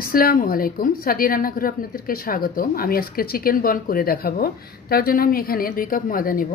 আসসালামু আলাইকুম। সাদিয়া রান্নাঘরে আপনাদেরকে স্বাগতম। আমি আজকে চিকেন বন করে দেখাবো। তার জন্য আমি এখানে 2 কাপ ময়দা নেব।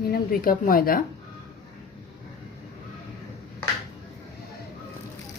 নিলাম 2 কাপ ময়দা।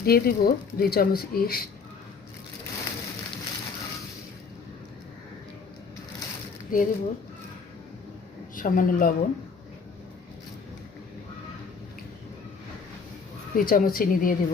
দিয়ে দিব 2 চামচ ইস্ট। দিয়ে দিব সামান্য লবণ। 2 চামচ চিনি দিয়ে দিব।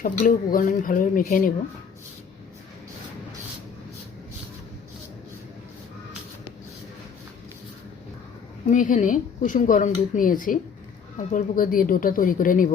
সবগুলো উপকরণ আমি ভালোভাবে মেখে নেব। আমি এখানে কুসুম গরম দুধ নিয়েছি। অল্প অল্প করে দিয়ে ডোটা তৈরি করে নিব।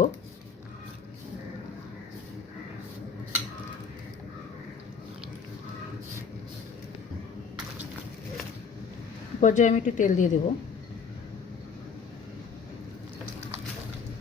পর্যায়ে আমি একটু তেল দিয়ে দেব।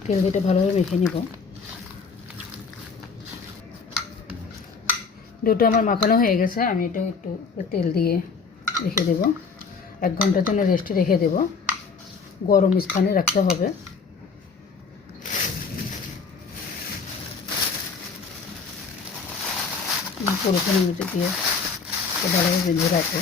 তেল দিয়ে ভালোভাবে মেখে নেব। ডোটা আমার মাখানো হয়ে গেছে। আমি এটা একটু তেল দিয়ে রেখে দেব। 1 ঘন্টার জন্য রেস্টে রেখে দেব। গরম স্থানে রাখতে হবে। পরিচ্ছন্ন মধ্যে দিয়ে ভালোভাবে বেঁধে রাখো,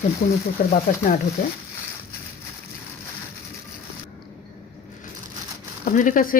যেন কোনো প্রকার বাতাস না ঢোকে। আপনাদের কাছে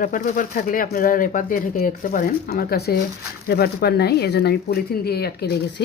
রেপার পেপার থাকলে আপনারা রেপার দিয়ে ঢেকে রাখতে পারেন। আমার কাছে রেপার পেপার নাই, এই জন্য আমি পলিথিন দিয়ে আটকে রেখেছি।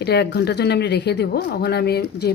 এটা 1 ঘন্টার জন্য আমি রেখে দেবো। ওখানে আমি যে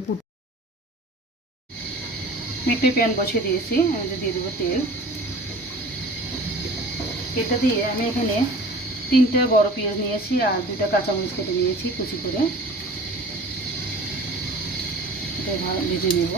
একটি প্যান বসিয়ে দিয়েছি। আমি দিয়ে দেবো তেল। তেলটা দিয়ে আমি এখানে 3টা বড় পেঁয়াজ নিয়েছি আর 2টা কাঁচামরিচ কেটে নিয়েছি কুচি করে। এটা ভালো ভেজে নেব,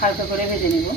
হালকা করে ভেজে নেব।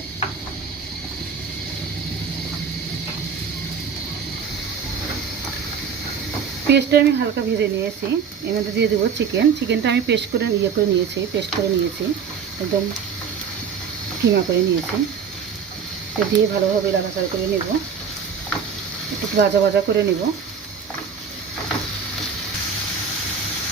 পেস্টটা আমি হালকা ভেজে নিয়েছি। এর মধ্যে দিয়ে দেবো চিকেনটা আমি পেস্ট করে নিয়েছি, একদম কিমা করে নিয়েছি। এটা দিয়ে ভালোভাবে নাড়াচাড়া করে নেব, একটু ভাজা ভাজা করে নেব।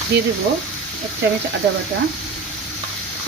দিয়ে দেবো 1 চামচ আদা বাটা,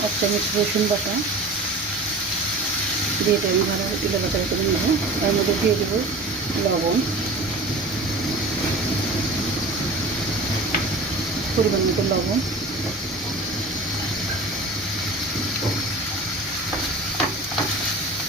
1 চামচ রসুন বাটা দিয়ে আমি ভালোভাবে নাড়াচাড়া করে নেব। তার মধ্যে দিয়ে দেবো লবণ, পরিমাণ মতো লবণ।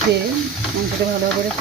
দিয়ে মাংসটা ভালোভাবে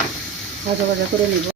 ভাজা ভাজা করে নেব।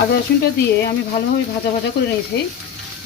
আদা রসুনটা দিয়ে আমি ভালোভাবে ভাজা ভাজা করে নিয়েছি,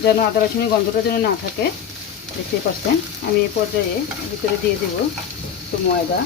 যেন আদা রসুনের গন্ধটা যেন না থাকে। দেখতে পাচ্ছেন। আমি এই পর্যায়ে ভিতরে দিয়ে দেবো একটু ময়দা।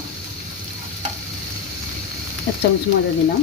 1 চামচ ময়দা দিলাম,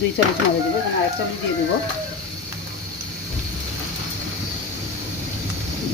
2 চামচ ময়দা দেবো, এখানে 1 চামচ দিয়ে দেবো।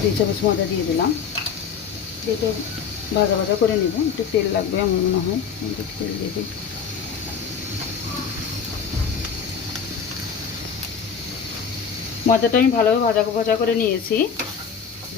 2 চামচ ময়দা দিয়ে দিলাম। দিয়ে ভাজা ভাজা করে নেব। একটু তেল লাগবে আমার মনে হয়, একটু তেল দিয়ে দিই। ময়দাটা আমি ভালোভাবে ভাজা করে নিয়েছি।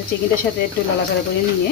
চিকেনটার সাথে একটু নাড়াচাড়া করে নিয়ে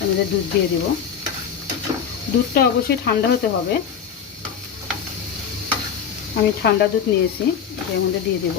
আমি দুধ দিয়ে দেব। দুধটা অবশ্যই ঠান্ডা হতে হবে। আমি ঠান্ডা দুধ নিয়েছি, এর মধ্যে দিয়ে দেব।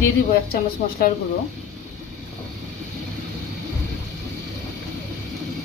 দিয়ে দিব 1 চামচ মশলার গুঁড়ো,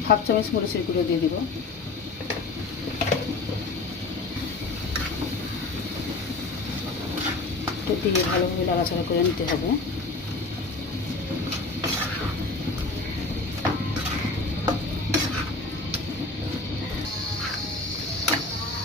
1/2 চামচ মরিচের গুঁড়ো দিয়ে দিব। দিয়ে ভালোভাবে নাড়াচাড়া করে নিতে হবে।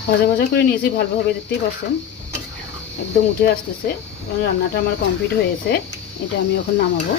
ভাজা ভাজা করে নিয়েছি ভালোভাবে, দেখতেই পাচ্ছেন একদম উঠে আসতেছে। এবং রান্নাটা আমার কমপ্লিট হয়েছে। এটা আমি এখন নামাবো।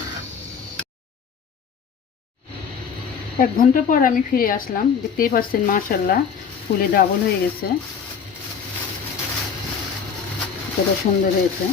1 ঘন্টা পর আমি ফিরে আসলাম। দেখতেই পাচ্ছেন মাশাআল্লাহ ফুলে ডাবল হয়ে গেছে, কত সুন্দর হয়েছে।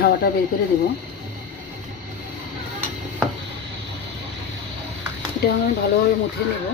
হাওয়াটা বের করে দেব। এটা আমি ভালোভাবে মুঠে নেব।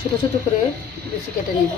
ছোটো ছোটো করে বেশি কেটে নিব।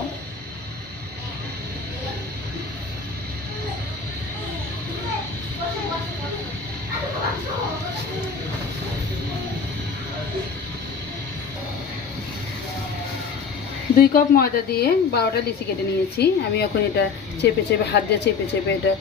দুই কাপ ময়দা দিয়ে 12টা লিচি কেটে নিয়েছি। আমি এখন এটা চেপে চেপে হাত দিয়ে চেপে চেপে এটা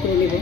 করে নেব।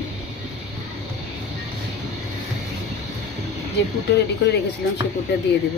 যে পুরটা রেডি করে রেখেছিলাম সে পুরটা দিয়ে দেব।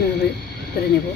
এভাবে করে নেব।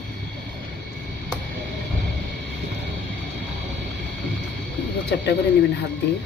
চাপটা করে নেবেন হাত দিয়ে।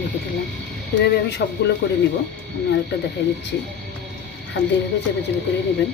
রেখে দিলাম। এভাবে আমি সবগুলো করে নেব। আমি আরেকটা দেখাই দিচ্ছি। হাত দিয়ে এভাবে চেপে চেপে করে নেবেন।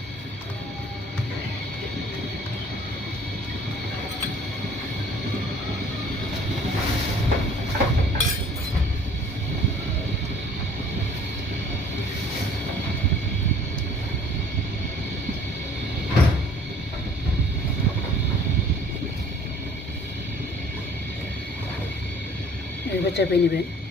এভাবে চেপে নেবেন।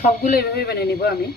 সবগুলো এভাবে বানিয়ে নিব। আমি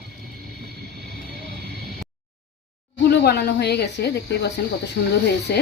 সবগুলো বানানো হয়ে গেছে, দেখতেই পাচ্ছেন কত সুন্দর হয়েছে।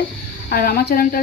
আর আমার চ্যানেলটা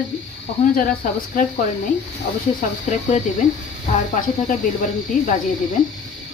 এখনও যারা সাবস্ক্রাইব করেন নাই অবশ্যই সাবস্ক্রাইব করে দেবেন, আর পাশে থাকা বেল বাটনটি বাজিয়ে দেবেন।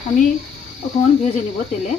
আমি এখন ভেজে নিব তেলে।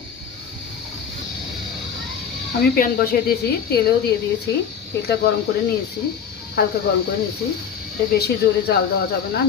আমি প্যান বসিয়ে দিয়েছি, তেলও দিয়ে দিয়েছি। তেলটা গরম করে নিয়েছি, হালকা গরম করে নিয়েছি। এটা বেশি জোরে জাল দেওয়া যাবে না,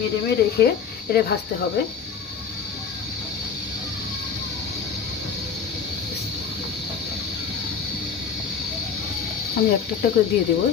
মিডিয়ামে রেখে এটা ভাজতে হবে। আমি একটা একটা করে দিয়ে দেবো।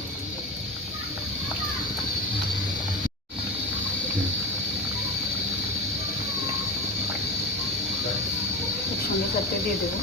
একসঙ্গে চারটে দিয়ে দেবো।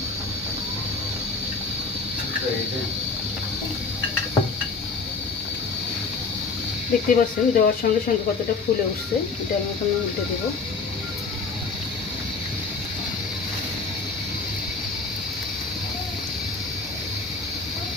দেখতে পাচ্ছেন দেওয়ার সঙ্গে সঙ্গে কতটা ফুলে উঠছে। এটা আমি এখন উল্টে দেবো।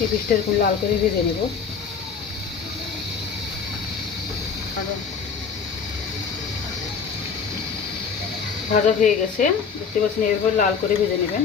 এই পিসটা এরকম লাল করে ভেজে নেব। ভাজা হয়ে গেছে, দেখতে পাচ্ছেন। এরপর লাল করে ভেজে নেবেন।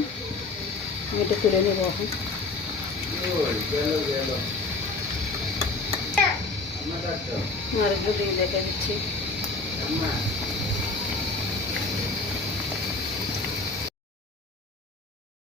আমি এটা তুলে নেব এখন। আর একটু দিয়ে দেখা দিচ্ছি।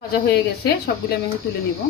ভাজা হয়ে গেছে, সবগুলো আমি এখন তুলে নেব।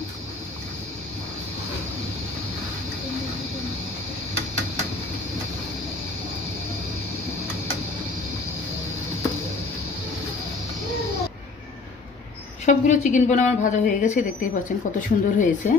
সবগুলো চিকেন বোনা আমার ভাজা হয়ে গেছে, দেখতেই পাচ্ছেন কত সুন্দর হয়েছে।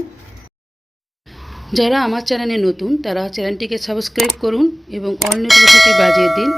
যারা আমার চ্যানেলে নতুন তারা চ্যানেলটিকে সাবস্ক্রাইব করুন এবং অল নোটিফিকেশনটি বাজিয়ে দিন।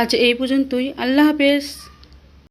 আজ এই পর্যন্তই। আল্লাহ হাফেজ।